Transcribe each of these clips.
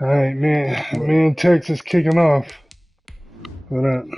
All right, man. Me and Texas kicking off. For that.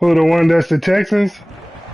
Who the one that's the Texans?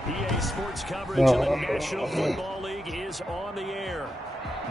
EA Sports coverage of the National Football League is on the air.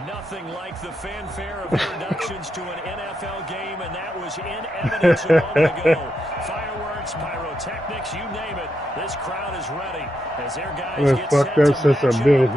Nothing like the fanfare of introductions to an NFL game, and that was in evidence a moment ago. Fireworks, pyrotechnics, you name it. This crowd is ready as their guys get set to match up between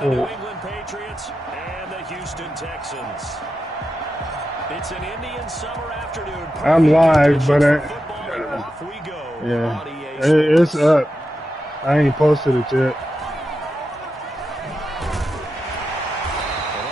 the New England Patriots and the Houston Texans. It's an Indian summer afternoon. I'm live, but off we go. Yeah, it's up. I ain't posted it yet.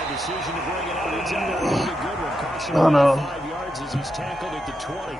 Decision to bring it out inside. That was a good one. Carson Oh, no. 5 yards as he's tackled at the 20.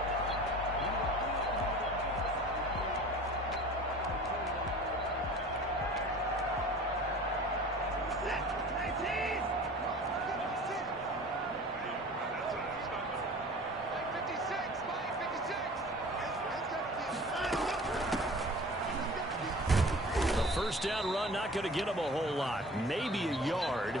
First down run, not going to get him a whole lot. Maybe a yard.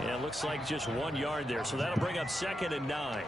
And it looks like just 1 yard there. So that'll bring up 2nd and 9.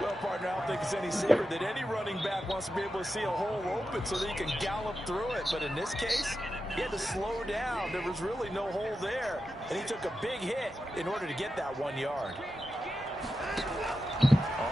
Well, partner, I don't think it's any secret that any running back wants to be able to see a hole open so that he can gallop through it. But in this case, he had to slow down. There was really no hole there. And he took a big hit in order to get that 1 yard.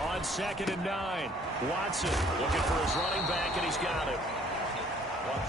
On 2nd and 9, Watson looking for his running back, and he's got it.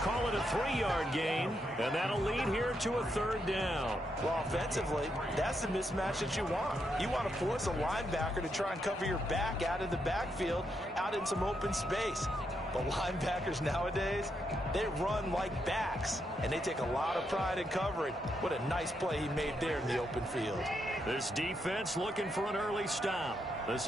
Call it a 3-yard gain, and that'll lead here to a 3rd down. Well, offensively, that's the mismatch that you want. You want to force a linebacker to try and cover your back out of the backfield, out in some open space. But linebackers nowadays, they run like backs, and they take a lot of pride in covering. What a nice play he made there in the open field. This defense looking for an early stop. This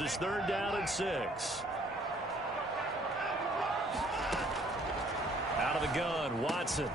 is 3rd down and 6. Out of the gun, Watson.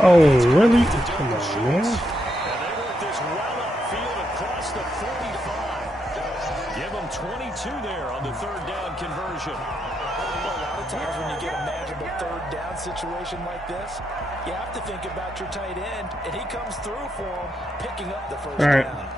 Oh, really? Come on, man. And they work this well upfield across the 45. Give them 22 there on the 3rd down conversion. Well, a lot of times when you get a manageable 3rd down situation like this, you have to think about your tight end, and he comes through for him, picking up the 1st down.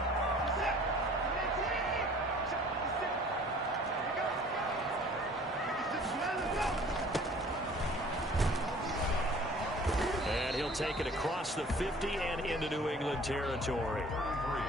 Take it across the 50 and into New England territory.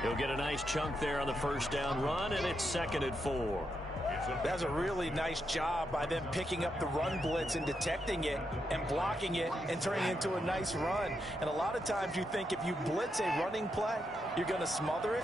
He'll get a nice chunk there on the 1st down run, and it's 2nd and 4. That's a really nice job by them picking up the run blitz and detecting it and blocking it and turning it into a nice run. And a lot of times you think if you blitz a running play, you're going to smother it.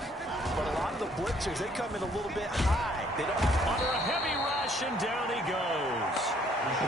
But a lot of the blitzers, they come in a little bit high. They don't have under a heavy rush, and down he goes.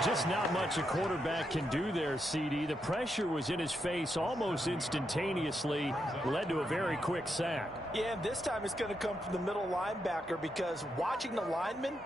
Just not much a quarterback can do there, CD. The pressure was in his face almost instantaneously, led to a very quick sack. Yeah, and this time it's going to come from the middle linebacker because watching the lineman,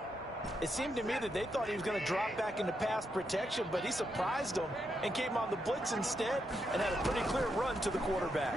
it seemed to me that they thought he was going to drop back into pass protection, but he surprised them and came on the blitz instead and had a pretty clear run to the quarterback.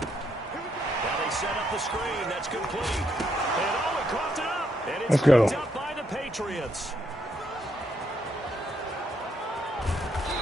Now they set up the screen. That's complete. And oh, it coughed it up. And it's picked up by the Patriots.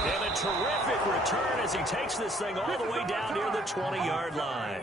And a terrific return as he takes this thing all the way down near the 20-yard line.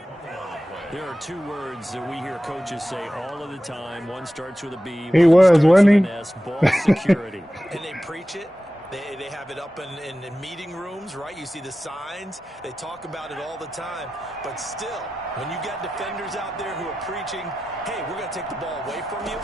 There are 2 words that we hear coaches say all of the time. One starts with a B. He was, wasn't he? S, ball security. And they preach it. They have it up in meeting rooms, right? You see the signs. They talk about it all the time. But still, when you got defenders out there who are preaching, hey, we're going to take the ball away from you,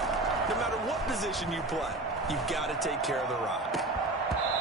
no matter what position you play, you've got to take care of the rock.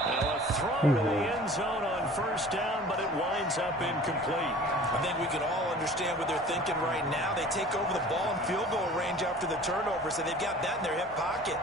Now a throw to the end zone on 1st down, but it winds up incomplete. I think we can all understand what they're thinking right now. They take over the ball in field goal range after the turnover, so they've got that in their hip pocket.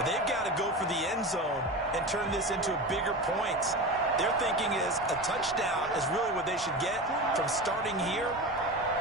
But they've got to go for the end zone and turn this into bigger points. Their thinking is a touchdown is really what they should get from starting here.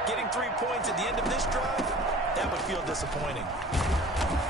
Getting 3 points at the end of this drive, that would feel disappointing.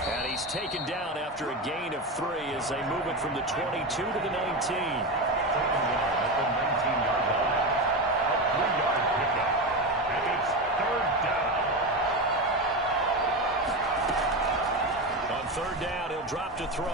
And he's taken down after a gain of 3 as they move it from the 22 to the 19. He'll drop to throw.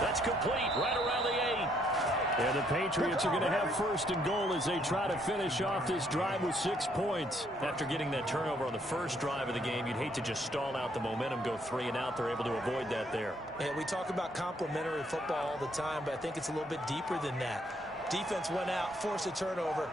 That's complete right around the 8. And the Patriots are going to have first and goal as they try to finish off this drive with 6 points. After getting that turnover on the first drive of the game, you'd hate to just stall out the momentum, go 3 and out. They're able to avoid that there. And we talk about complementary football all the time, but I think it's a little bit deeper than that. Defense went out, forced a turnover,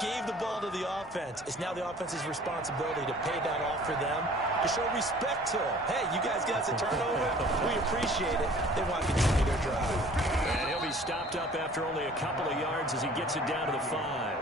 gave the ball to the offense. It's now the offense's responsibility to pay that off for them, to show respect to them. Hey, you guys got us a turnover. We appreciate it. They want to continue their drive. And he'll be stopped up after only a couple of yards as he gets it down to the 5.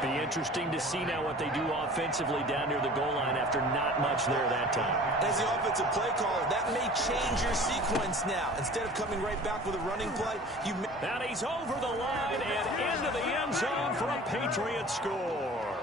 Be interesting to see now what they do offensively down near the goal line after not much there that time. As the offensive play caller, that may change your sequence now. Instead of coming right back with a running play, you may... Now he's over the line and into the end zone for a Patriot score.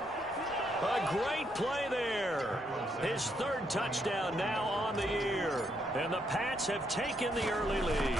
A great play there. His 3rd touchdown now on the year. And the Pats have taken the early lead.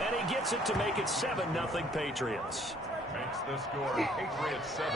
And he gets it to make it 7-0 Patriots. Makes the score Patriots 7,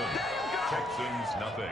Texans 0.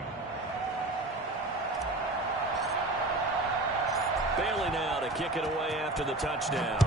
Bailey now to kick it away after the touchdown.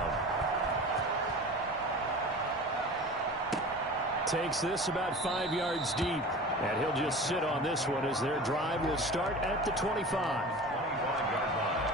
Takes this about 5 yards deep. And he'll just sit on this one as their drive will start at the 25. 25-yard line.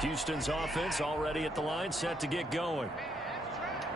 Houston's offense already at the line, set to get going.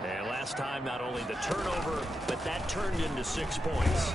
And last time, not only the turnover, but that turned into 6 points.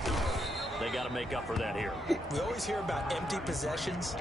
They got to make up for that here. We always hear about empty possessions,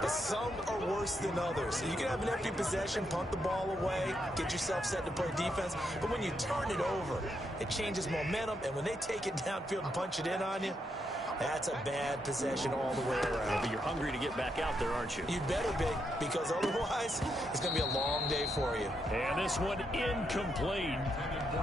but some are worse than others. So you can have an empty possession, punt the ball away, get yourself set to play defense. But when you turn it over, it changes momentum. And when they take it downfield and punch it in on you, that's a bad possession all the way around. But you're hungry to get back out there, aren't you? You better be, because otherwise it's going to be a long day for you. And this one incomplete.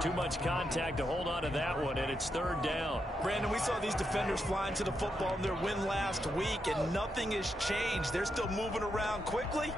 Too much contact to hold on to that one, and it's 3rd down. Brandon, we saw these defenders flying to the football in their win last week, and nothing has changed. They're still moving around quickly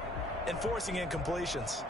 and forcing incompletions.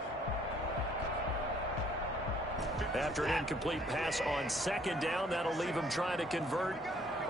After an incomplete pass on 2nd down, that'll leave them trying to convert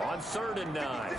on 3rd and 9.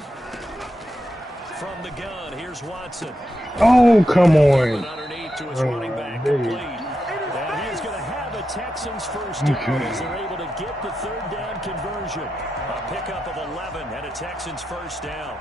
From the gun, here's Watson. Oh, come on. Underneath to his running back, complete. And he's going to have a Texans first down as they're able to get the 3rd down conversion. A pickup of 11 and a Texans first down.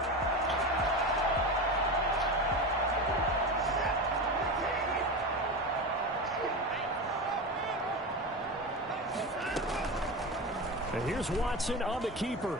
And here's Watson on the keeper.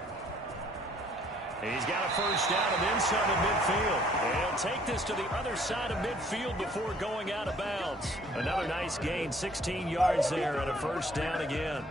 He's got a first down and then some in midfield. And he'll take this to the other side of midfield before going out of bounds. Another nice gain, 16 yards there and a first down again.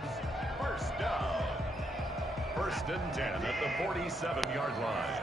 First down. 1st and 10 at the 47-yard line.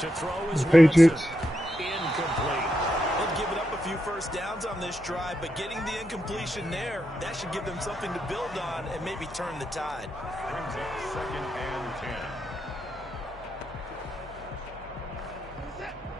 To throw is Patriots. Watson. Incomplete. They've given up a few first downs on this drive, but getting the incompletion there, that should give them something to build on and maybe turn the tide. Brings up 2nd and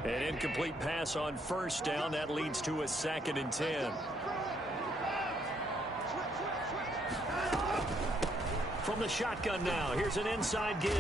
10. An incomplete pass on first down. That leads to a 2nd and 10. From the shotgun now, here's an inside give.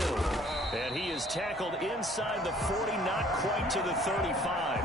And he is tackled inside the 40, not quite to the 35.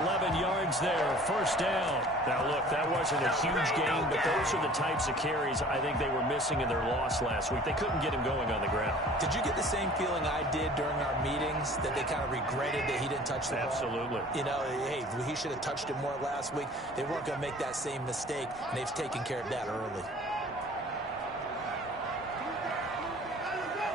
11 yards there, first down. Now, look, that wasn't a huge gain, but those are the types of carries I think they were missing in their loss last week. They couldn't get him going on the ground. Did you get the same feeling I did during our meetings, that they kind of regretted that he didn't touch the ball? Absolutely. You know, hey, he should have touched it more last week. They weren't going to make that same mistake, and they've taken care of that early.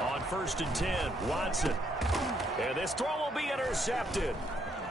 On 1st and 10, Watson. And this throw will be intercepted.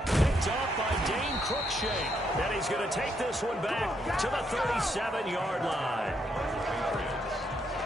Picked off by Dane Cruikshank. And he's going to take this one back to the 37-yard line.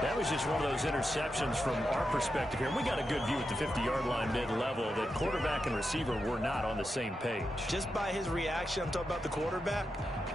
That was just one of those interceptions from our perspective here. We got a good view at the 50-yard line mid-level that quarterback and receiver were not on the same page. Just by his reaction, I'm talking about the quarterback,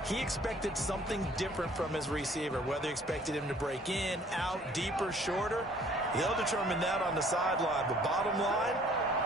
he expected something different from his receiver, whether he expected him to break in, out, deeper, shorter. They'll determine that on the sideline. But bottom line,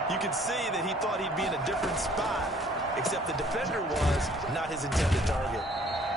You could see that he thought he'd be in a different spot, except the defender was not his intended target.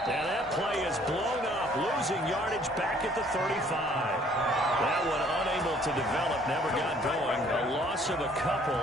And that play is blown up, losing yardage back at the 35. That one unable to develop, never got going. A loss of a couple,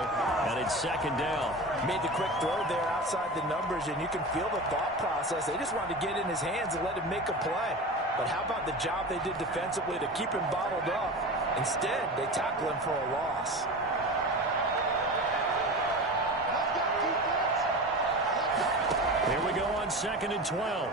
and it's second down. Made the quick throw there outside the numbers, and you can feel the thought process. They just wanted to get in his hands and let him make a play. But how about the job they did defensively to keep him bottled up? Instead, they tackle him for a loss. Here we go on 2nd and 12.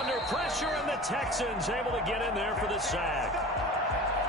Under pressure, and the Texans able to get in there for the sack.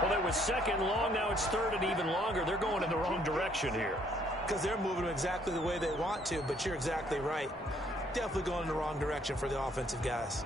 Well, it was 2nd long, now it's 3rd and even longer. They're going in the wrong direction here. Because they're moving exactly the way they want to, but you're exactly right. Definitely going in the wrong direction for the offensive guys.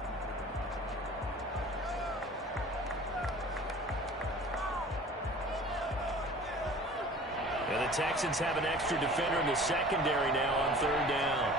And the Texans have an extra defender in the secondary now on 3rd down.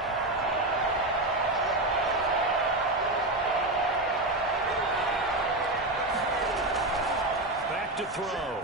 Back to throw.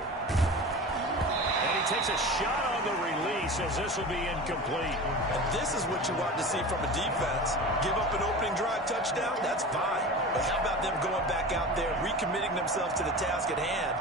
And he takes a shot on the release as this will be incomplete. And this is what you want to see from a defense. Give up an opening drive touchdown, that's fine. But how about them going back out there, recommitting themselves to the task at hand,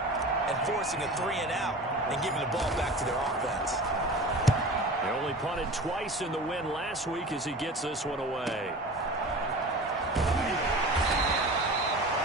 and forcing a 3-and-out and giving the ball back to their offense. They only punted twice in the win last week as he gets this one away.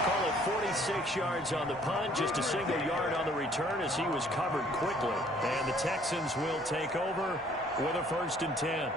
Call it 46 yards on the punt, just a single yard on the return as he was covered quickly. And the Texans will take over with a 1st and 10.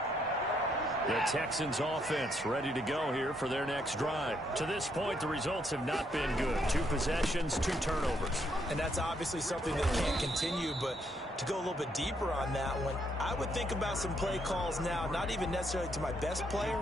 The Texans offense ready to go here for their next drive. To this point, the results have not been good. 2 possessions, 2 turnovers. And that's obviously something that can't continue, but to go a little bit deeper on that one, I would think about some play calls now, not even necessarily to my best player,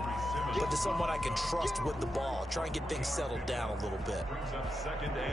but to someone I can trust with the ball. Try and get things settled down a little bit.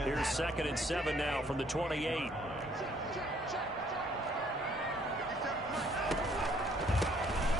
Here's 2nd and 7 now from the 28.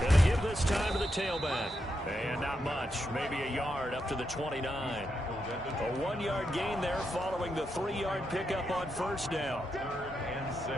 Going to give this time to the tailback. And not much, maybe a yard up to the 29. A 1-yard gain there following the 3-yard pickup on 1st down. 3rd and 6.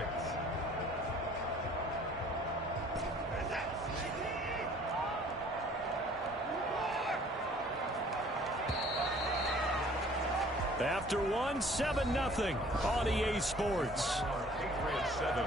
After 1, 7-0 on EA Sports. Patriots 7,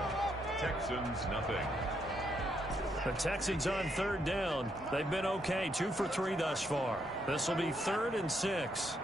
Texans nothing. The Texans on 3rd down. They've been okay, 2 for 3 thus far. This will be 3rd and 6.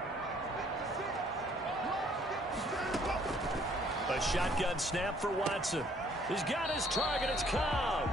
A shotgun snap for Watson. He's got his target. It's Cobb.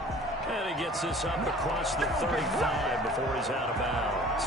And he gets this up across the 35 before he's out of bounds.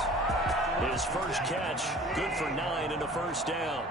His first catch, good for 9 and a 1st down.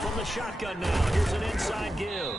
From the shotgun now, here's an inside give.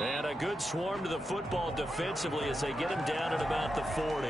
And a good swarm to the football defensively as they get him down at about the 40.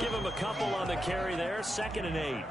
Give him a couple on the carry there, 2nd and 8.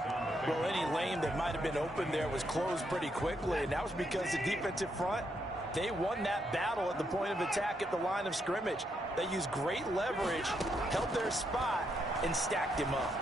Well, any lane that might have been open there was closed pretty quickly, and that was because the defensive front, they won that battle at the point of attack at the line of scrimmage. They used great leverage, held their spot, and stacked him up.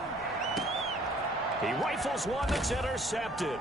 He rifles one that's intercepted.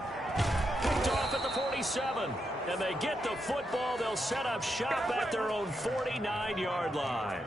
Picked off at the 47. And they get the football. They'll set up shop at their own 49-yard line.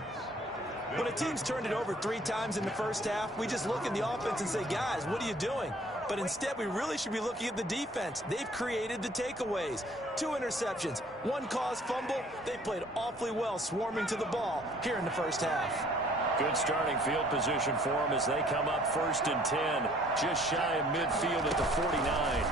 When a team's turned it over 3 times in the first half, we just look at the offense and say, guys, what are you doing? But instead, we really should be looking at the defense. They've created the takeaways. 2 interceptions, 1 caused fumble. They played awfully well swarming to the ball here in the first half. Good starting field position for them as they come up 1st and 10. Just shy of midfield at the 49.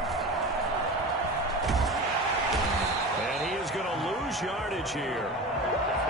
And he is going to lose yardage here.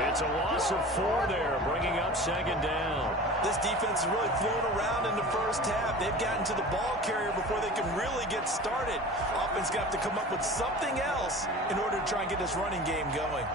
It's a loss of 4 there, bringing up 2nd down. This defense has really flown around in the first half. They've gotten to the ball carrier before they can really get started. Offense got to come up with something else in order to try and get this running game going.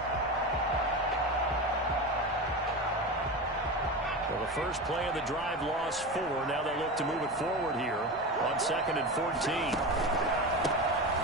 Well, the first play of the drive lost 4. Now they look to move it forward here on 2nd and 14.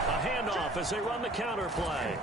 A handoff as they run the counter play.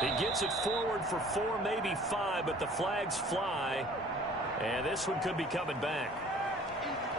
He gets it forward for 4, maybe 5, but the flags fly. And this one could be coming back.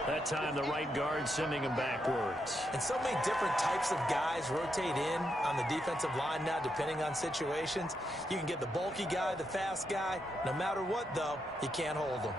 That time the right guard sending him backwards. And so many different types of guys rotate in on the defensive line now, depending on situations. You can get the bulky guy, the fast guy. No matter what, though, you can't hold them.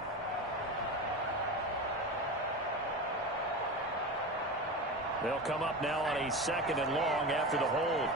They'll come up now on a 2nd and long after the hold.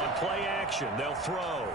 On play action, they'll throw.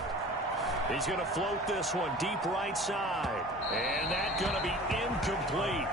He's going to float this one deep right side. And that's going to be incomplete.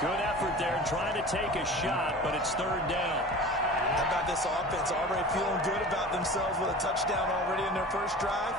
Good effort there trying to take a shot, but it's 3rd down. How about this offense already feeling good about themselves with a touchdown already in their first drive?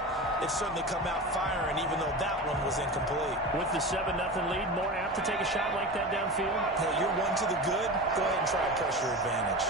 It's certainly come out firing, even though that one was incomplete. With the 7-0 lead, more apt to take a shot like that downfield? Hey, you're one to the good. Go ahead and try a pressure advantage.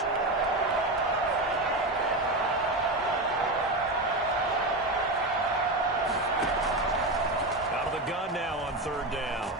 Out of the gun now on 3rd down.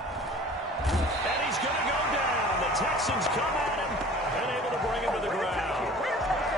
And he's going to go down. The Texans come at him and able to bring him to the ground.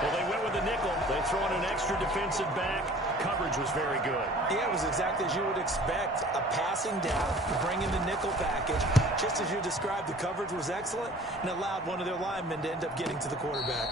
Well, they went with the nickel. They throw in an extra defensive back. Coverage was very good. Yeah, it was exactly as you would expect. A passing down, bring in the nickel package. Just as you described, the coverage was excellent and allowed one of their linemen to end up getting to the quarterback.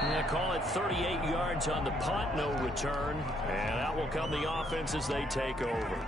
Yeah, call it 38 yards on the punt, no return. And out will come the offense as they take over.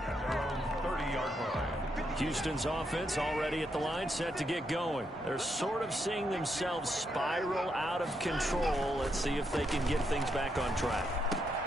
30-yard line. Houston's offense already at the line, set to get going. They're sort of seeing themselves spiral out of control. Let's see if they can get things back on track.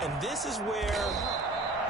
And this is where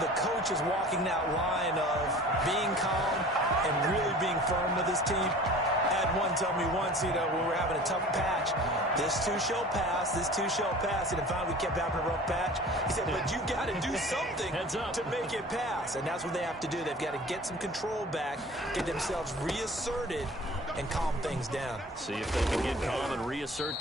the coach is walking that line of being calm and really being firm with his team. I had one tell me once, when we were having a tough patch, this too shall pass, this too shall pass. And finally we kept having a rough patch. He said, but you got to do something to make it pass. And that's what they have to do. They've got to get some control back, get themselves reasserted, and calm things down. See if they can get calm and reassert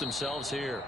themselves here.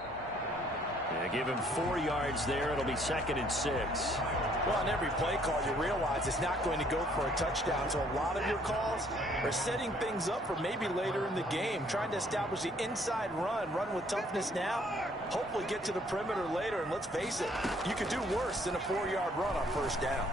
Yeah, give him 4 yards there. It'll be 2nd and 6. Well, on every play call, you realize it's not going to go for a touchdown. So a lot of your calls are setting things up for maybe later in the game, trying to establish the inside run with toughness now, hopefully get to the perimeter later. And let's face it, you could do worse than a 4-yard run on 1st down.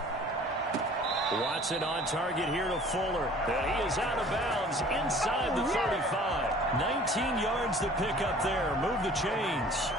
Watson on target here to Fuller. And he is out of bounds inside the 35. 19 yards to pick up there. Move the chains.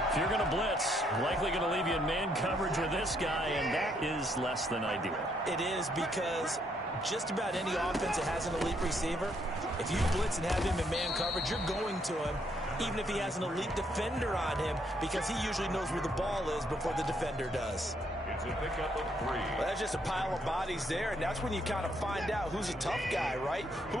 If you're going to blitz, likely going to leave you in man coverage with this guy, and that is less than ideal. It is, because just about any offense that has an elite receiver, if you blitz and have him in man coverage, you're going to him, even if he has an elite defender on him, because he usually knows where the ball is before the defender does. It's a pickup of 3. Well, that's just a pile of bodies there, and that's when you kind of find out who's a tough guy, right? Who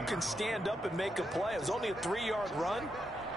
can stand up and make a play. It was only a 3-yard run.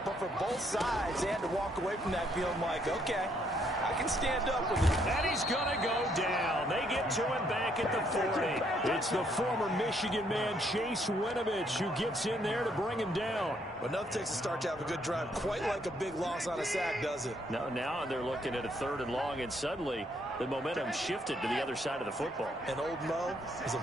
But for both sides, they had to walk away from that feeling like, okay, I can stand up with it. And he's going to go down. They get to him back at the 40. It's the former Michigan man, Chase Winovich, who gets in there to bring him down. But enough takes to start to have a good drive. Quite like a big loss on a sack, does it? No, now they're looking at a 3rd and long, and suddenly the momentum shifted to the other side of the football. And old Mo is a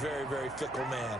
very, very fickle man.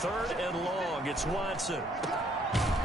3rd and long, it's Watson.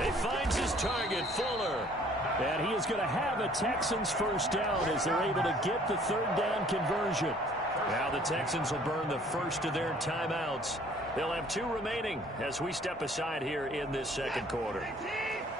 He finds his target, Fuller. And he is going to have a Texans 1st down as they're able to get the 3rd down conversion. Now the Texans will burn the first of their timeouts. They'll have 2 remaining as we step aside here in this 2nd quarter.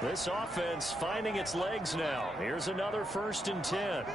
This offense finding its legs now. Here's another 1st and 10.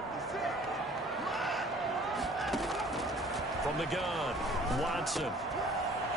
From the gun, Watson.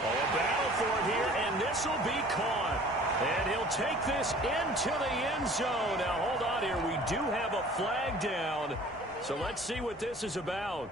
Oh, a battle for it here, and this will be caught. And he'll take this into the end zone. Now, hold on here. We do have a flag down. So let's see what this is about.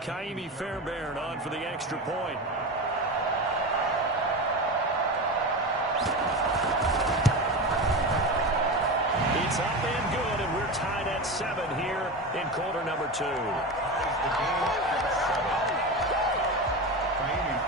Kaimi Fairbairn on for the extra point. It's up and good, and we're tied at 7 here in quarter number 2. Kaimi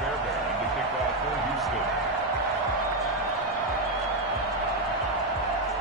Fairbairn to kick off for Houston.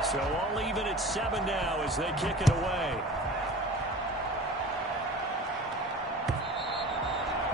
So all even at 7 now as they kick it away.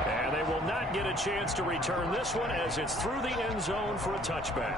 And they will not get a chance to return this one as it's through the end zone for a touchback.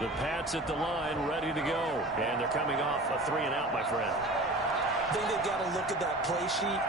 The Pats at the line, ready to go. And they're coming off a 3-and-out, my friend. I think they've got to look at that play sheet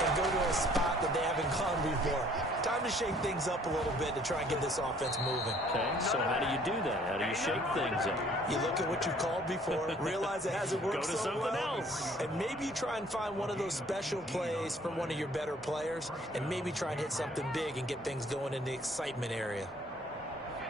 and go to a spot that they haven't gone before. Time to shake things up a little bit to try and get this offense moving. Okay, so how do you do that? How do you shake things up? You look at what you called before, realize it hasn't worked Go to so something well, else. and maybe you try and find one of those special plays from one of your better players, and maybe try and hit something big and get things going in the excitement area.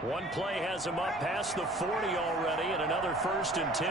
One play has him up past the 40 already, and another 1st and 10.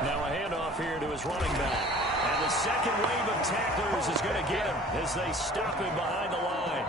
Now a handoff here to his running back. And the second wave of tacklers is going to get him as they stop him behind the line.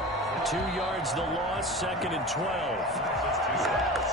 2 yards the loss, 2nd and 12.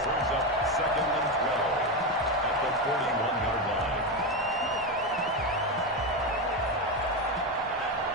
Brings up 2nd and 12 at the 41-yard line.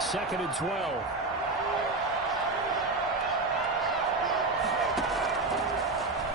2nd and 12.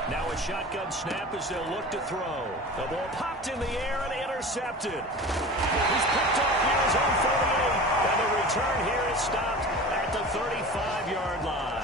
Now a shotgun snap as they'll look to throw. The ball popped in the air and intercepted. He's picked off near his own 48. And the return here is stopped at the 35-yard line.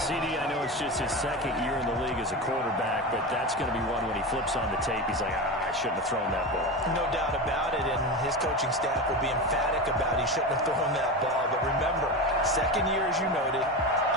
CD, I know it's just his 2nd year in the league as a quarterback, but that's going to be one when he flips on the tape. He's like, I shouldn't have thrown that ball. No doubt about it, and his coaching staff will be emphatic about he shouldn't have thrown that ball. But remember, 2nd year, as you noted,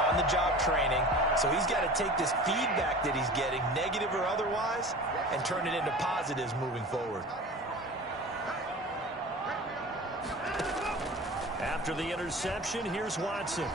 on-the-job training. So he's got to take this feedback that he's getting, negative or otherwise, and turn it into positives moving forward. After the interception, here's Watson.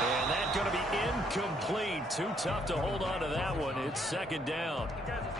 And that's going to be incomplete. Too tough to hold on to that one. It's 2nd down.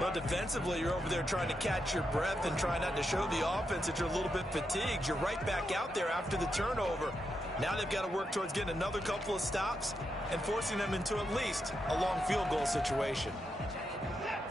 Well, defensively, you're over there trying to catch your breath and try not to show the offense that you're a little bit fatigued. You're right back out there after the turnover. Now they've got to work towards getting another couple of stops and forcing them into at least a long field goal situation.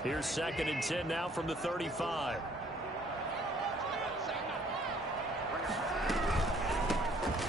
Here's 2nd and 10 now from the 35.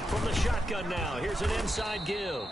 From the shotgun now, here's an inside give.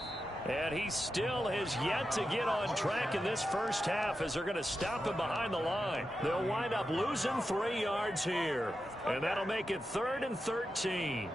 And he still has yet to get on track in this first half as they're going to stop him behind the line. They'll wind up losing 3 yards here. And that'll make it 3rd and 13.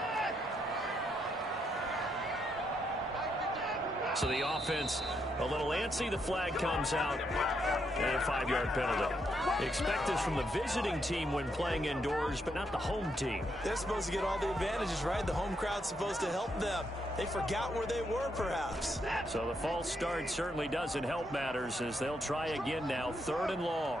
So the offense a little antsy. The flag comes out and a 5-yard penalty. Expect this from the visiting team when playing indoors, but not the home team. They're supposed to get all the advantages, right? The home crowd's supposed to help them. They forgot where they were, perhaps. So the false start certainly doesn't help matters as they'll try again now, 3rd and long.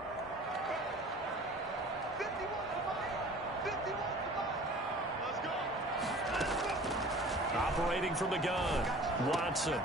Operating from the gun, Watson.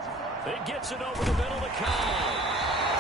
It gets it over the middle to Kyle.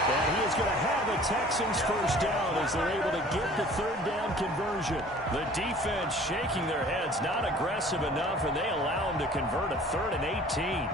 And he is going to have a Texans first down as they're able to get the 3rd down conversion. The defense shaking their heads, not aggressive enough, and they allow him to convert a 3rd and 18.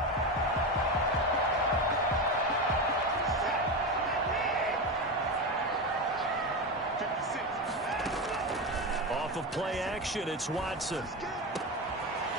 Off of play action, it's Watson.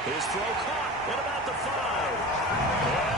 His throw caught at about the 5.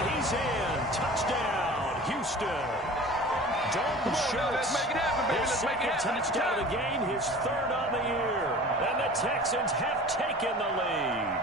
And he's in. Touchdown, Houston. Dalton Schultz, his 2nd touchdown of the game, his 3rd on the year. And the Texans have taken the lead.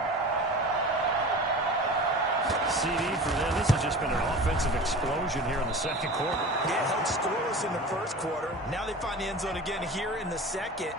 CD for them. This has just been an offensive explosion here in the 2nd quarter. Yeah, held scoreless in the 1st quarter. Now they find the end zone again here in the 2nd.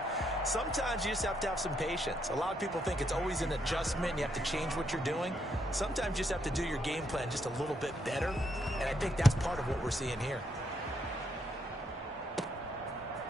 Sometimes you just have to have some patience. A lot of people think it's always an adjustment. You have to change what you're doing. Sometimes you just have to do your game plan just a little bit better. And I think that's part of what we're seeing here.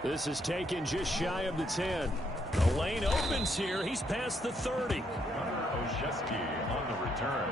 This is taken just shy of the 10. The lane opens here. He's past the 30. Oshesky on the return.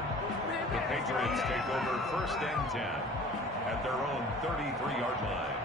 The Patriots take over 1st and 10 at their own 33-yard line.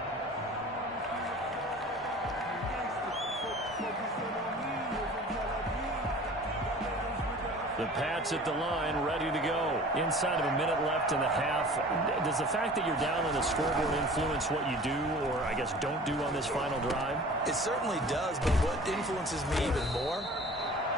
The Pats at the line, ready to go. Inside of a minute left in the half. Does the fact that you're down on the scoreboard influence what you do, or I guess don't do on this final drive? It certainly does, but what influences me even more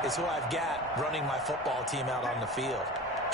is who I've got running my football team out on the field.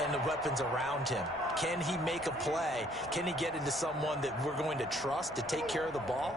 and the weapons around him. Can he make a play? Can he get into someone that we're going to trust to take care of the ball?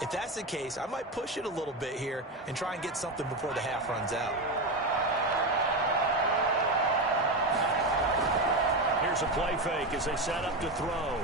If that's the case, I might push it a little bit here and try and get something before the half runs out. Here's a play fake as they set up to throw.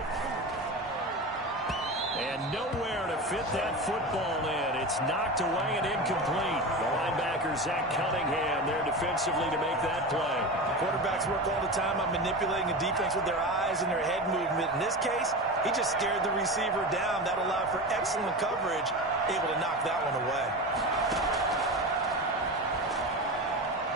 And nowhere to fit that football in. It's knocked away and incomplete. The linebacker, Zach Cunningham, there defensively to make that play. Quarterbacks work all the time on manipulating a defense with their eyes and their head movement. In this case, he just stared the receiver down. That allowed for excellent coverage, able to knock that one away.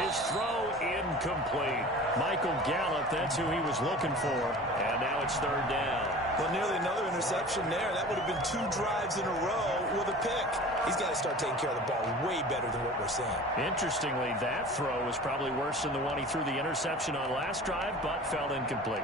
His throw incomplete. Michael Gallup, that's who he was looking for. And now it's third down. Well, nearly another interception there. That would have been 2 drives in a row with a pick. He's got to start taking care of the ball way better than what we're seeing. Interestingly, that throw was probably worse than the one he threw the interception on last drive, but fell incomplete.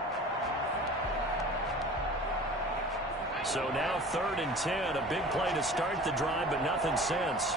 So now 3rd and 10. A big play to start the drive, but nothing since.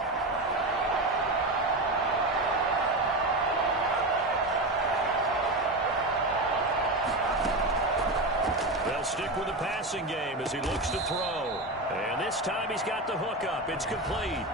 Stick with the passing game as he looks to throw. And this time he's got the hook up. It's complete.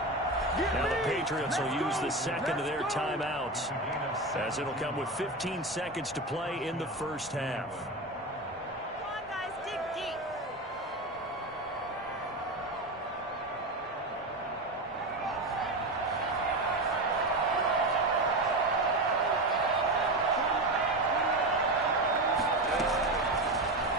Now the Patriots will use the second of their timeouts, as it'll come with 15 seconds to play in the first half. Come on, guys, dig deep.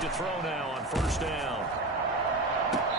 To throw now on first down.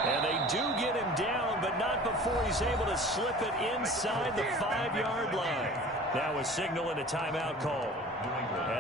And they do get him down, but not before he's able to slip it inside the 5-yard line. Now a signal and a timeout call,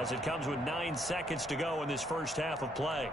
as it comes with 9 seconds to go in this first half of play.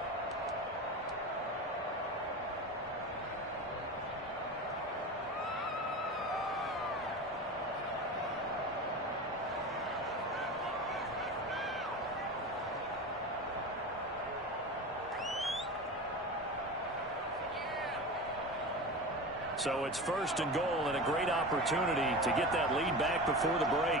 So it's 1st and goal, and a great opportunity to get that lead back before the break.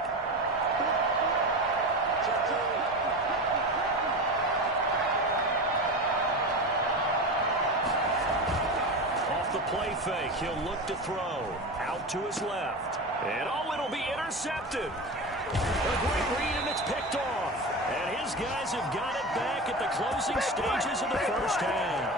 Off the play fake, he'll look to throw. Out to his left. And oh, it'll be intercepted. A great read, and it's picked off. And his guys have got it back at the closing stages of the first half.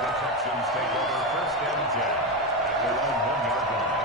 The Texans take over 1st and 10 at their own 1-yard line.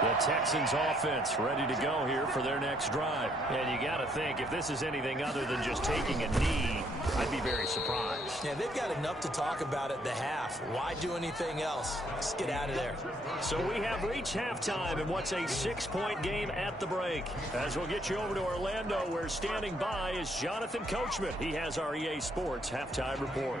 The Texans offense ready to go here for their next drive. And you got to think, if this is anything other than just taking a knee, I'd be very surprised. Yeah, they've got enough to talk about at the half. Why do anything else? Just get out of there. So we have reached halftime in what's a 6-point game at the break. As we'll get you over to Orlando, where standing by is Jonathan Coachman. He has our EA Sports halftime report.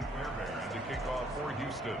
To kick off for Houston.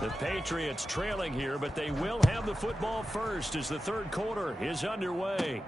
The Patriots trailing here, but they will have the football first as the 3rd quarter is underway.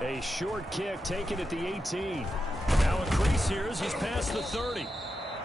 A short kick taken at the 18. Now a crease here as he's past the 30.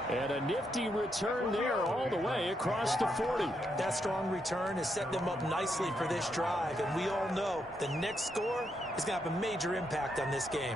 And a nifty return there all the way across the 40. That strong return has set them up nicely for this drive, and we all know the next score is going to have a major impact on this game.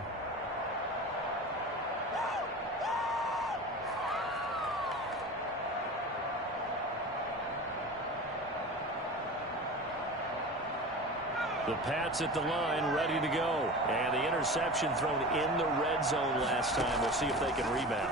The Pats at the line, ready to go. And the interception thrown in the red zone last time. We'll see if they can rebound.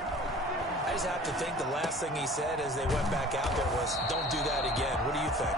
I just have to think the last thing he said as they went back out there was, don't do that again. What do you think?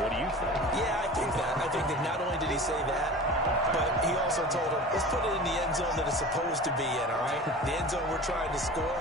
What do you think? Yeah, I think that. I think that not only did he say that, but he also told him, let's put it in the end zone that it's supposed to be in, all right? The end zone we're trying to score.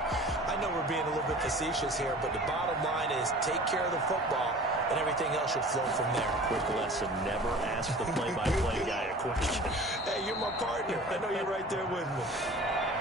I know we're being a little bit facetious here, but the bottom line is take care of the football, and everything else should flow from there. Quick lesson, never ask the play-by-play guy a question. Hey, you're my partner. I know you're right there with me.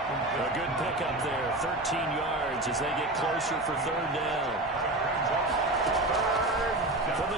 A good pickup there, 13 yards as they get closer for 3rd down.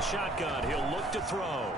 the shotgun. He'll look to throw.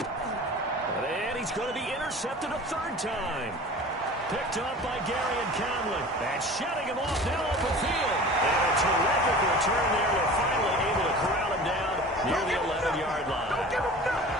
And he's going to be intercepted a third time. Picked up by Gary and Conley. And shutting him off now open field. And a terrific return there. They're finally able to corral him down near the 11-yard line.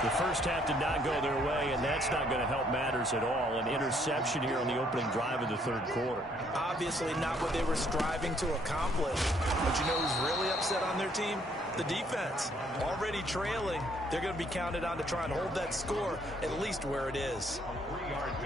The first half did not go their way, and that's not going to help matters at all. An interception here on the opening drive of the third quarter. Obviously not what they were striving to accomplish. But you know who's really upset on their team? The defense. Already trailing. They're going to be counted on to try and hold that score at least where it is.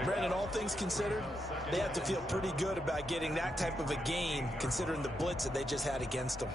Brandon, all things considered, they have to feel pretty good about getting that type of a game considering the blitz that they just had against them.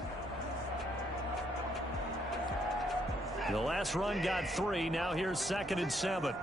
The last run got 3. Now here's 2nd and 7.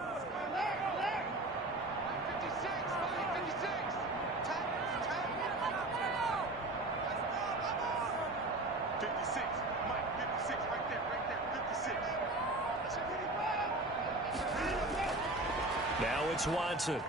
Now it's Watson. And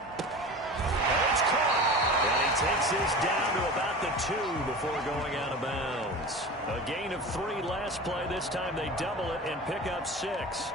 it's caught. And he takes this down to about the 2 before going out of bounds. A gain of 3 last play. This time they double it and pick up 6.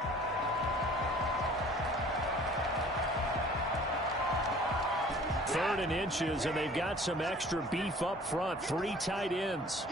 Third and inches, and they've got some extra beef up front. 3 tight ends.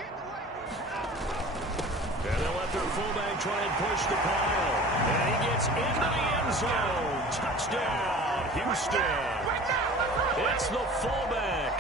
And they'll let their fullback try and push the pile. And he gets into the end zone. Touchdown, Houston. It's the fullback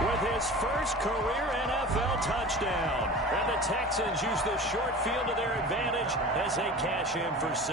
with his first career NFL touchdown. And the Texans use the short field to their advantage as they cash in for 6.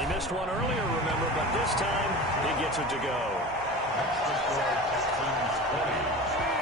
He missed one earlier, remember, but this time he gets it to go. Texans 20,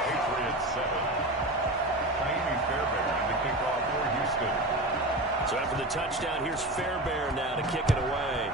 Patriots 7. Naimi Fairbairn to kick off for Houston. So after the touchdown, here's Fairbairn now to kick it away.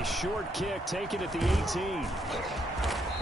A short kick taken at the 18.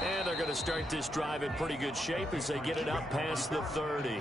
And they're going to start this drive in pretty good shape as they get it up past the 30.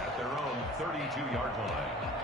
At their own 32-yard line.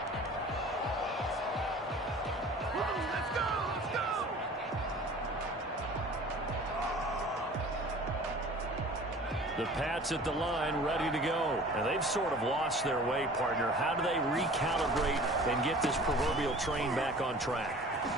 The Pats at the line ready to go. And they've sort of lost their way, partner. How do they recalibrate and get this proverbial train back on track?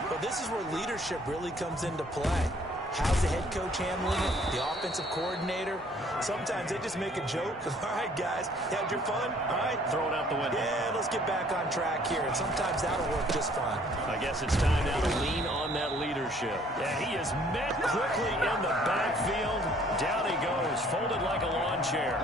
Well, this is where leadership really comes into play. How's the head coach handling it? The offensive coordinator? Sometimes they just make a joke. All right, guys, had your fun? All right. Throw it out the window. Yeah, let's get back on track here. And sometimes that'll work just fine. I guess it's time now to lean on that leadership. Yeah, he is met quickly in the backfield. Down he goes, folded like a lawn chair.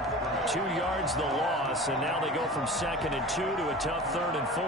2 yards the loss, and now they go from 2nd and 2 to a tough 3rd and 4.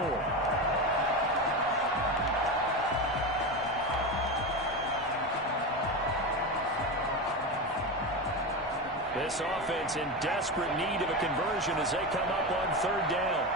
This offense in desperate need of a conversion as they come up on 3rd down.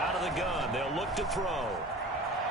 Out of the gun, they'll look to throw.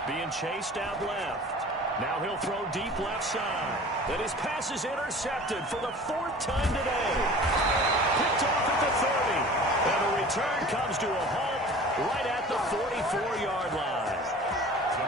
Being chased out left. Now he'll throw deep left side. Then his pass is intercepted for the 4th time today. Picked off at the 30. And the return comes to a halt right at the 44-yard line.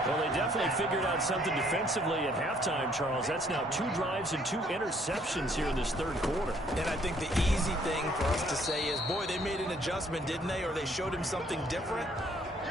Well, they definitely figured out something defensively at halftime, Charles. That's now 2 drives and 2 interceptions here in this 3rd quarter. And I think the easy thing for us to say is, boy, they made an adjustment, didn't they? Or they showed him something different.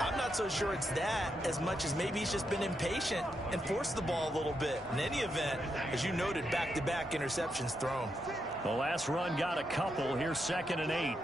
I'm not so sure it's that as much as maybe he's just been impatient and forced the ball a little bit. In any event, as you noted, back-to-back interceptions thrown. The last run got a couple. Here's 2nd and 8.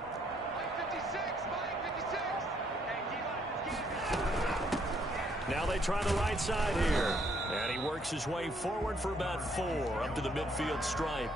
Now they try the right side here. And he works his way forward for about 4 up to the midfield stripe.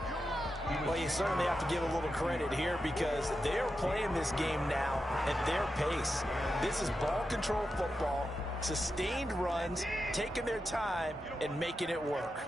Well, you certainly have to give a little credit here because they're playing this game now at their pace. This is ball control football, sustained runs, taking their time, and making it work.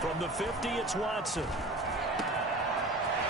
From the 50, it's Watson.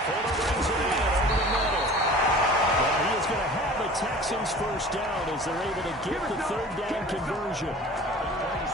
Fuller brings it in over the middle. Well, he is going to have the Texans first down as they're able to get the 3rd down conversion.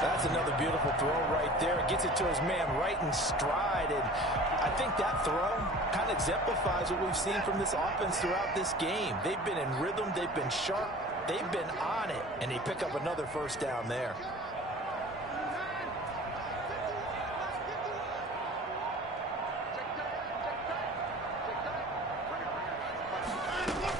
That's another beautiful throw right there. Gets it to his man right in stride. And I think that throw kind of exemplifies what we've seen from this offense throughout this game. They've been in rhythm. They've been sharp. They've been on it. And they pick up another first down there.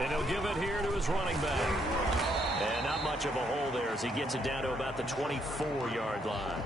And he'll give it here to his running back. And not much of a hole there as he gets it down to about the 24-yard line.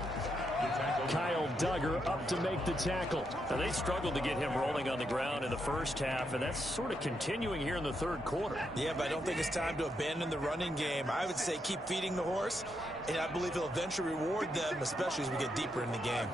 Kyle Duggar up to make the tackle. Now, they struggled to get him rolling on the ground in the first half, and that's sort of continuing here in the third quarter. Yeah, but I don't think it's time to abandon the running game. I would say keep feeding the horse, and I believe he'll eventually reward them, especially as we get deeper in the game.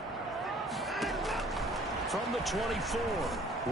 From the 24,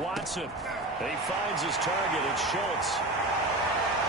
Watson. He finds his target. It's Schultz.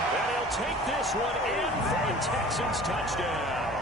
And he'll take this one in for a Texans touchdown.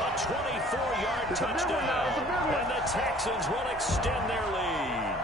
A 24-yard touchdown. And the Texans will extend their lead.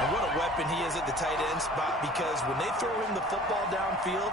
And what a weapon he is at the tight end spot, because when they throw him the football downfield,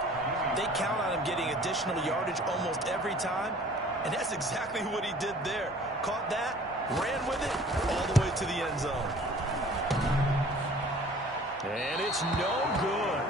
they count on him getting additional yardage almost every time. And that's exactly what he did there. Caught that, ran with it, all the way to the end zone. And it's no good.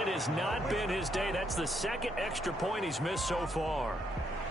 It has not been his day. That's the second extra point he's missed so far.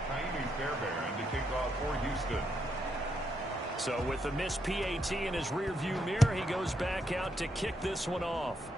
Naimi Fairbairn to kick off for Houston. So with the missed PAT in his rearview mirror, he goes back out to kick this one off.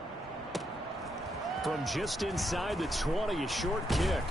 From just inside the 20, a short kick.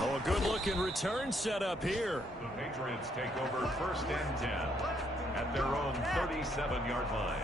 Oh, a good-looking return set up here. The Patriots take over first and 10 at their own 37-yard line.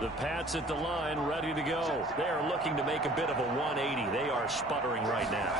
The Pats at the line, ready to go. They are looking to make a bit of a 180. They are sputtering right now.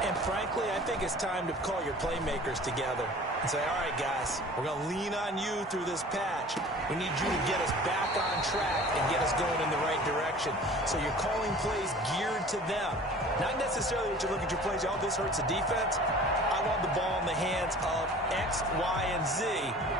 And frankly, I think it's time to call your playmakers together and say, all right, guys, we're going to lean on you through this patch. We need you to get us back on track and get us going in the right direction. So you're calling plays geared to them. Not necessarily that you look at your plays, oh, this hurts the defense. I want the ball in the hands of X, Y, and Z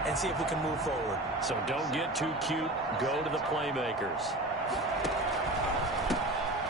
and see if we can move forward. So don't get too cute. Go to the playmakers.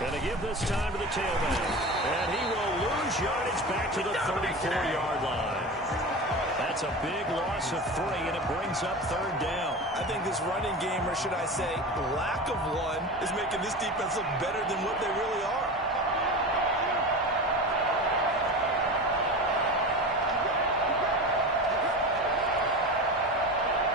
Gonna give this time to the tailback. And he will lose yardage back to the 34-yard line. That's a big loss of 3, and it brings up third down. I think this running game, or should I say lack of one, is making this defense look better than what they really are.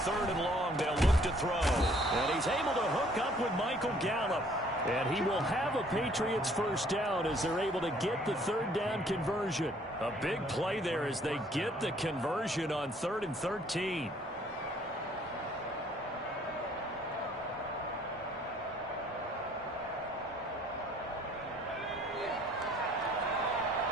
Third and long, they'll look to throw. And he's able to hook up with Michael Gallup. And he will have a Patriots first down as they're able to get the third down conversion. A big play there as they get the conversion on 3rd and 13.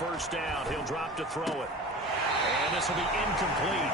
First down, he'll drop to throw it. And this will be incomplete.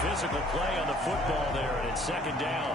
Physical play on the football there, and it's second down.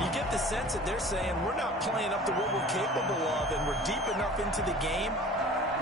You get the sense that they're saying we're not playing up to what we're capable of, and we're deep enough into the game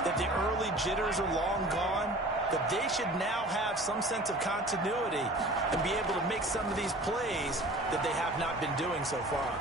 that the early jitters are long gone, that they should now have some sense of continuity and be able to make some of these plays that they have not been doing so far.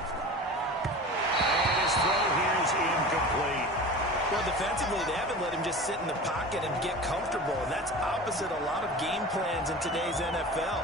And his throw here is incomplete. Well, defensively, they haven't let him just sit in the pocket and get comfortable, and that's opposite a lot of game plans in today's NFL.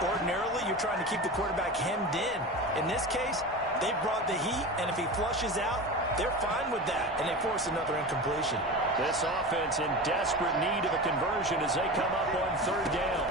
Ordinarily, you're trying to keep the quarterback hemmed in. In this case, they brought the heat, and if he flushes out, they're fine with that, and they force another incompletion. This offense in desperate need of a conversion as they come up on third down.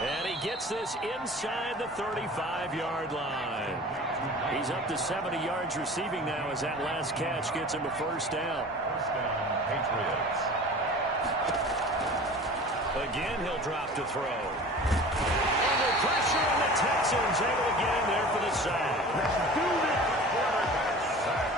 And he gets this inside the 35-yard line. He's up to 70 yards receiving now as that last catch gets him a first down. First down, Patriots. Again, he'll drop to throw. Under pressure, and the Texans able to get him there for the sack. Quarterback sack.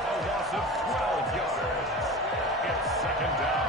A loss of 12 yards. It's second down.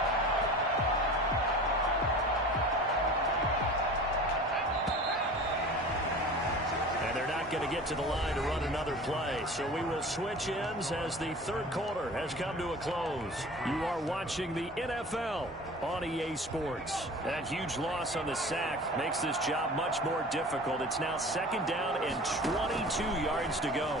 going to get to the line to run another play. So we will switch ends as the third quarter has come to a close. You are watching the NFL on EA Sports. That huge loss on the sack makes this job much more difficult. It's now second down and 22 yards to go.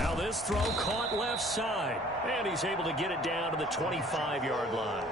Now this throw caught left side, and he's able to get it down to the 25-yard line.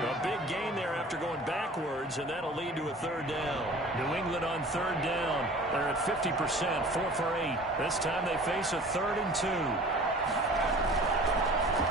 A big gain there after going backwards, and that'll lead to a third down. New England on third down. They're at 50%, 4 for 8. This time they face a 3rd and 2.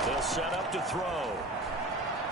They'll set up to throw.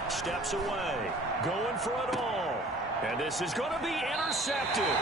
Steps away. Going for it all. And this is going to be intercepted.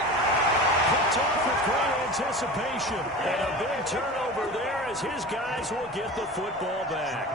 Picked off with great anticipation. And a big turnover there as his guys will get the football back.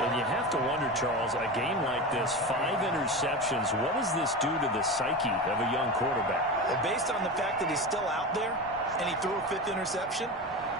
And you have to wonder, Charles, a game like this, 5 interceptions, what does this do to the psyche of a young quarterback? Well, based on the fact that he's still out there and he threw a 5th interception,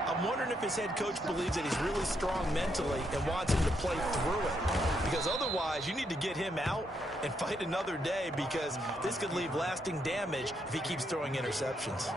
I'm wondering if his head coach believes that he's really strong mentally and wants him to play through it. Because otherwise, you need to get him out and fight another day, because this could leave lasting damage if he keeps throwing interceptions.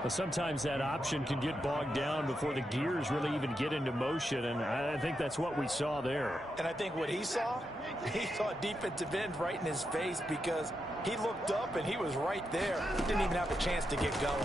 Well, sometimes that option can get bogged down before the gears really even get into motion, and I think that's what we saw there. And I think what he saw a defensive end right in his face, because he looked up and he was right there. Didn't even have a chance to get going.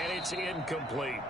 And it's incomplete.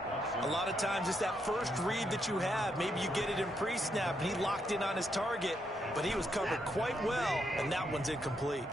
A lot of times it's that first read that you have. Maybe you get it in pre-snap, and he locked in on his target, but he was covered quite well, and that one's incomplete.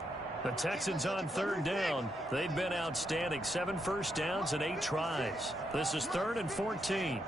The Texans on third down. They've been outstanding. 7 first downs and 8 tries. This is 3rd and 14.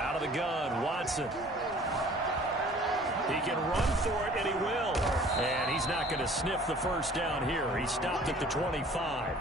Out of the gun, Watson. He can run for it, and he will. And he's not going to sniff the first down here. He stopped at the 25.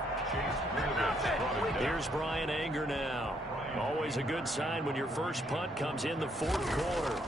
Here's Brian Anger now. Always a good sign when your first punt comes in the 4th quarter.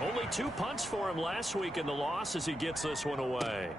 Only 2 punts for him last week in the loss as he gets this one away.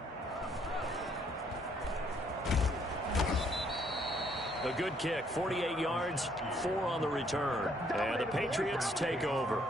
A good kick, 48 yards, 4 on the return. And the Patriots take over.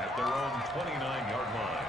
At their own 29-yard line.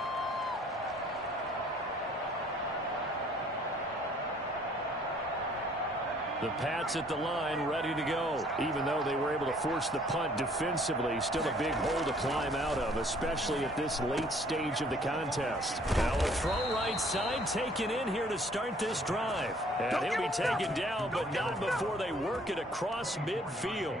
The Pats at the line ready to go. Even though they were able to force the punt defensively, still a big hole to climb out of, especially at this late stage of the contest. Now a throw right side taken in here to start this drive. And he'll be taken down, but not before they work it across midfield.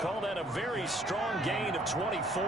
Call that a very strong gain of 24.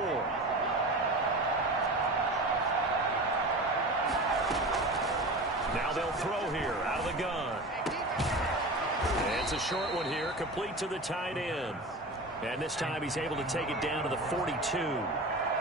Now they'll throw here out of the gun. And it's a short one here, complete to the tight end. And this time he's able to take it down to the 42.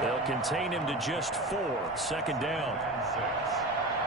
They'll contain him to just 4. 2nd down.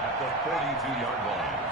At the 42-yard line.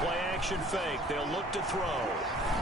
Play action fake. They'll look to throw.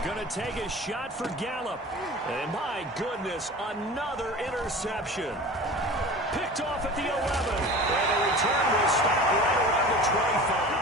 Gonna take a shot for Gallup. And my goodness, another interception. Picked off at the 11. And the return will stop right around the 25.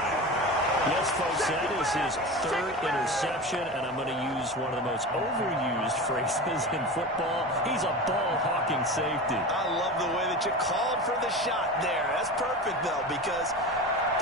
Yes, folks, that is his 3rd interception, and I'm going to use one of the most overused phrases in football. He's a ball-hawking safety. I love the way that you called for the shot there. That's perfect, though, because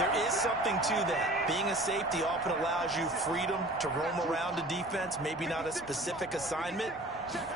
there is something to that. Being a safety often allows you freedom to roam around a defense, maybe not a specific assignment.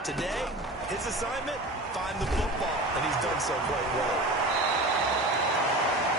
Today, his assignment, find the football, and he's done so quite well.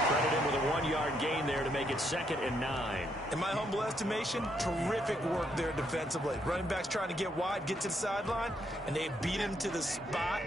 Credit him with a 1-yard gain there to make it 2nd and 9. In my humble estimation, terrific work there defensively. Running backs trying to get wide, get to the sideline, and they beat him to the spot,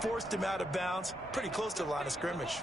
forced him out of bounds, pretty close to the line of scrimmage.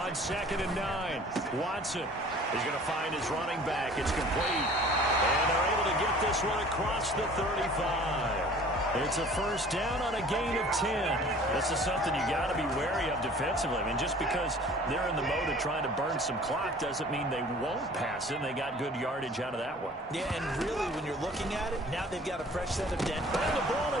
On 2nd and 9, Watson is going to find his running back. It's complete. And they're able to get this one across the 35. It's a first down on a gain of 10. This is something you got to be wary of defensively. I mean, just because they're in the mode of trying to burn some clock doesn't mean they won't pass it. And they got good yardage out of that one. Yeah, and really, when you're looking at it, now they've got a fresh set of depth. And the ball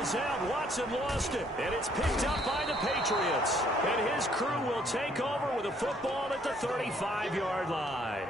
is out. Watson lost it. And it's picked up by the Patriots. And his crew will take over with a football at the 35-yard line.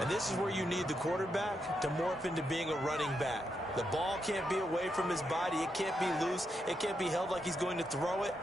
And this is where you need the quarterback to morph into being a running back. The ball can't be away from his body. It can't be loose. It can't be held like he's going to throw it.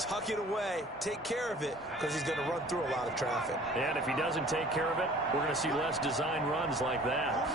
Tuck it away. Take care of it because he's going to run through a lot of traffic. And if he doesn't take care of it, we're going to see less design runs like that.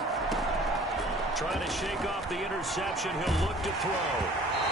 Trying to shake off the interception. He'll look to throw.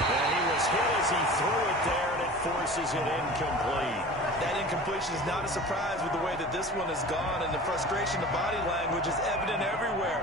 And he was hit as he threw it there, and it forces it incomplete. That incompletion is not a surprise with the way that this one has gone, and the frustration of body language is evident everywhere.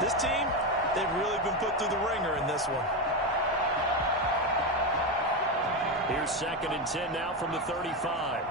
This team, they've really been put through the ringer in this one. Here's 2nd and 10 now from the 35.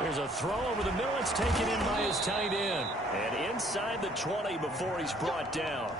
There's a throw over the middle. It's taken in by his tight end. And inside the 20 before he's brought down.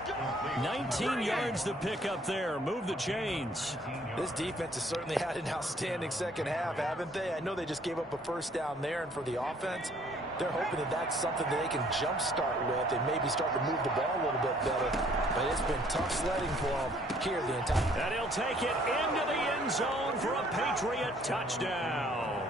19 yards to pick up there. Move the chains. This defense has certainly had an outstanding second half, haven't they? I know they just gave up a first down there, and for the offense, they're hoping that that's something that they can jumpstart with and maybe start to move the ball a little bit better. But it's been tough sledding for them here the entire time. And he'll take it into the end zone for a Patriot touchdown.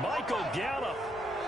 Michael Gallup,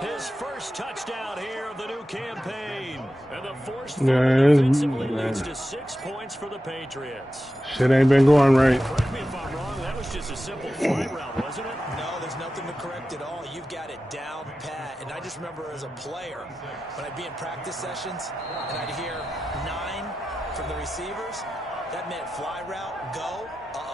his first touchdown here of the new campaign. And the forced fumble defensively leads to 6 points for the Patriots. Shit ain't been going right. Correct me if I'm wrong, that was just a simple fly route, wasn't it? No, there's nothing to correct at all. You've got it down pat. And I just remember as a player, when I'd be in practice sessions and I'd hear 9 from the receivers, that meant fly route, go.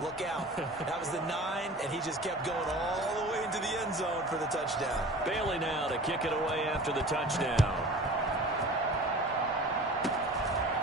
Look out. That was the 9, and he just kept going all the way into the end zone for the touchdown. Bailey now to kick it away after the touchdown.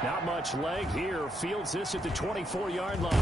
Not much leg here. Fields this at the 24-yard line.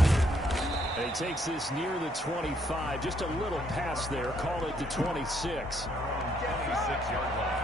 And he takes this near the 25. Just a little pass there. Call it the 26. 26-yard line.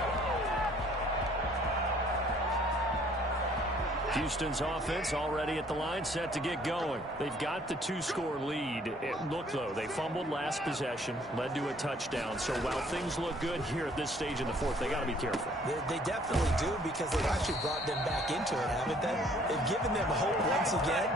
Houston's offense already at the line, set to get going. They've got the 2-score lead. Look, though, they fumbled last possession, led to a touchdown. So while things look good here at this stage in the fourth, they got to be careful. They definitely do, because they've actually brought them back into it, haven't they? They've given them hope once again.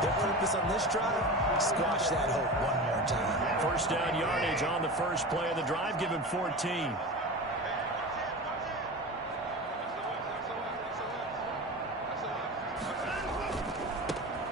Their purpose on this drive, squash that hope one more time. First down yardage on the first play of the drive, give him 14.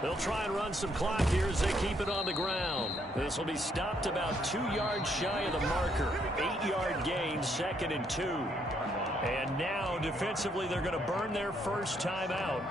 They'll try and run some clock here as they keep it on the ground. This will be stopped about 2 yards shy of the marker. 8-yard gain, 2nd and 2. And now, defensively, they're going to burn their first time out.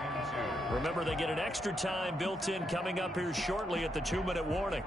Remember, they get an extra time built in coming up here shortly at the 2-minute warning.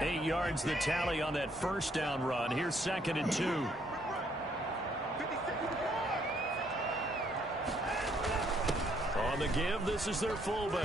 8 yards the tally on that first down run. Here's 2nd and 2. On the give, this is their fullback.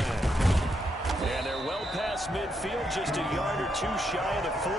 And they're well past midfield, just a yard or 2 shy of the 40.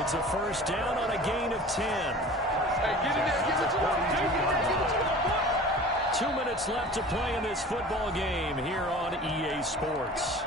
It's a first down on a gain of 10. Hey, get in there, give it to him. 2 minutes left to play in this football game here on EA Sports.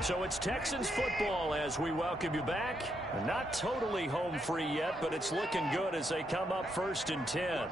So it's Texans football as we welcome you back. Not totally home free yet, but it's looking good as they come up 1st and 10.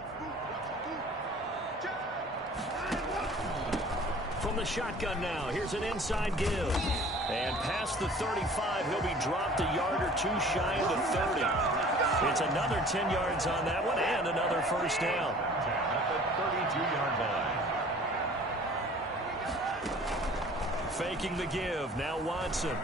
From the shotgun now, here's an inside give. And past the 35, he'll be dropped a yard or 2 shy of the 30. It's another 10 yards on that one and another first down. At the 32-yard line. Faking the give. Now Watson.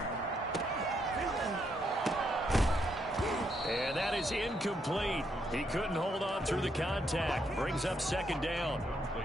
And that is incomplete. He couldn't hold on through the contact. Brings up 2nd down.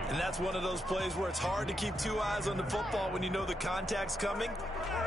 And that's one of those plays where it's hard to keep 2 eyes on the football when you know the contact's coming,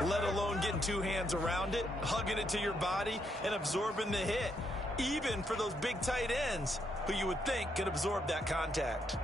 let alone getting 2 hands around it, hugging it to your body, and absorbing the hit, even for those big tight ends who you would think could absorb that contact.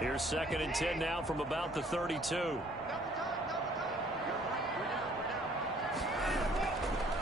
Here's 2nd and 10 now from about the 32.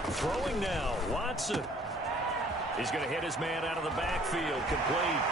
Throwing now, Watson. He's going to hit his man out of the backfield, complete.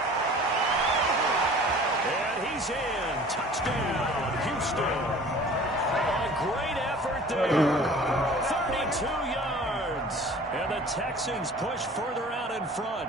And he's in. Touchdown, Houston. A great effort there. 32 yards. And the Texans push further out in front.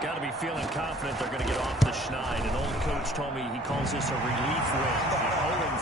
Got to be feeling confident they're going to get off the schneid. An old coach told me he calls this a relief win.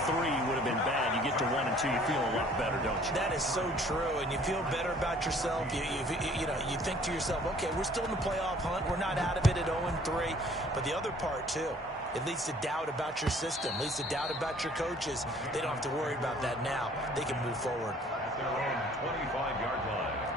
0-3 would have been bad. You get to 1-2, you feel a lot better, don't you? That is so true, and you feel better about yourself. You think to yourself, okay, we're still in the playoff hunt. We're not out of it at 0-3. But the other part, too, it leads to doubt about your system, leads to doubt about your coaches. They don't have to worry about that now. They can move forward. At their own 25-yard line.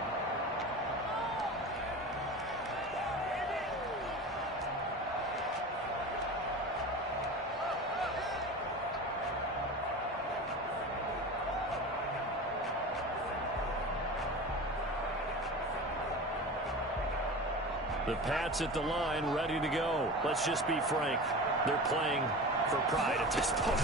The Pats at the line, ready to go. Let's just be frank. They're playing for pride at this point.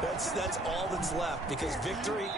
That's all that's left, because victory,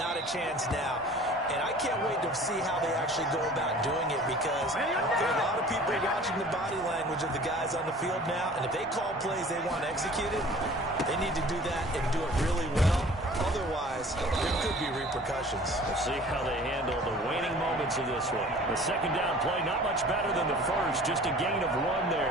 not a chance now. And I can't wait to see how they actually go about doing it, because there are a lot of people watching the body language of the guys on the field now, and if they call plays they want executed, they need to do that and do it really well. Otherwise, there could be repercussions. We'll see how they handle the waning moments of this one. The 2nd down play, not much better than the first, just a gain of 1 there.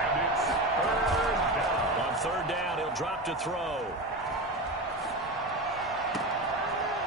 And it's 3rd down. On 3rd down, he'll drop to throw.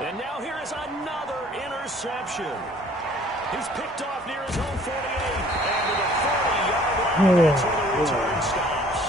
And now here is another interception. He's picked off near his own 48. And to the 40-yard line, that's where the return stops.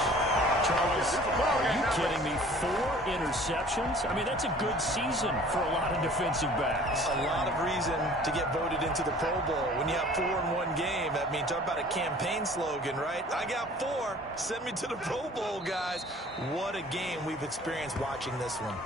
Charles, are you kidding me? 4 interceptions? I mean, that's a good season for a lot of defensive backs. A lot of reason to get voted into the Pro Bowl. When you have 4 in one game, I mean, talk about a campaign slogan, right? I got 4. Send me to the Pro Bowl, guys. What a game we've experienced watching this one.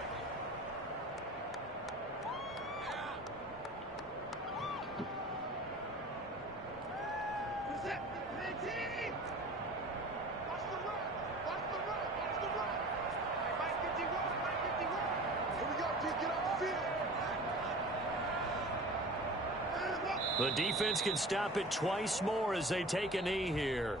The defense can stop it twice more as they take a knee here.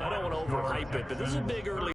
I don't want to overhype it, but this is a big early